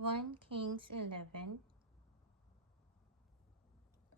1 Kings 11.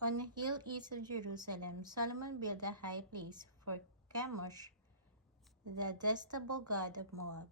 On a hill east of Jerusalem, Solomon built a high place for Chemosh, the detestable god of Moab,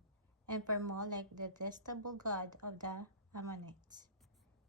and for Molech, the detestable god of the Ammonites.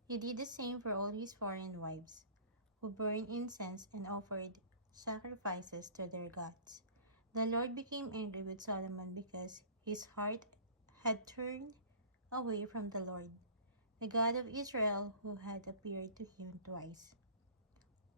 He did the same for all his foreign wives, who burned incense and offered sacrifices to their gods. The Lord became angry with Solomon because his heart had turned away from the Lord, the God of Israel, who had appeared to him twice.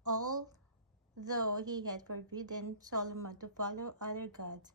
Although he had forbidden Solomon to follow other gods,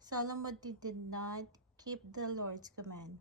Solomon did not keep the Lord's command.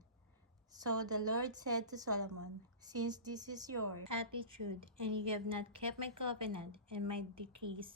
So the Lord said to Solomon, "Since this is your attitude, and you have not kept my covenant and my decrees,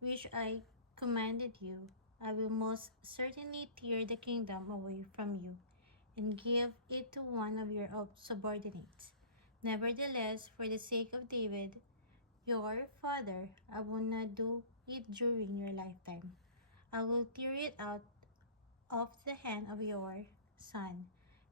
which I commanded you, I will most certainly tear the kingdom away from you and give it to one of your subordinates. Nevertheless, for the sake of David, your father, I will not do it during your lifetime. I will tear it out of the hand of your son.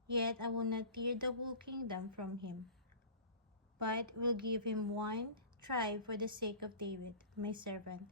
Yet I will not tear the whole kingdom from him, but will give him one tribe for the sake of David, my servant,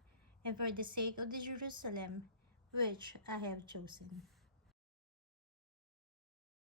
and for the sake of the Jerusalem, which I have chosen."